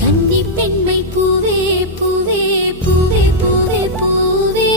கன்னி பெண்மை பூவே பூவே பூவே பூவே பூவே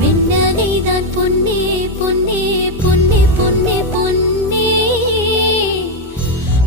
வெண்ணனைதான் பொன்னே பொன்னே பொன்னே பொன்னே பொன்னே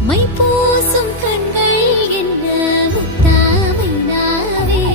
மை பூசும் கண்கள் என்ன முத்தாமை நாவே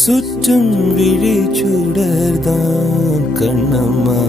சுற்றும் விழி சுடர்தான் கண்ணம்மா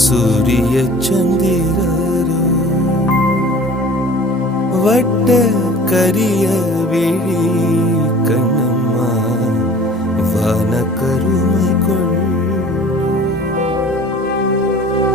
சூரிய சந்திரரோ வட்ட கரிய விழி கண்ணம்மா வான கருமை கொள்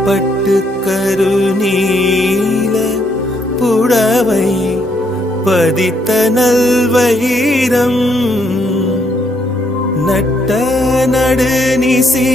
பட்டு கருநீல புடவை பதித்த நல்வயிரம் நட்ட நடு நிசி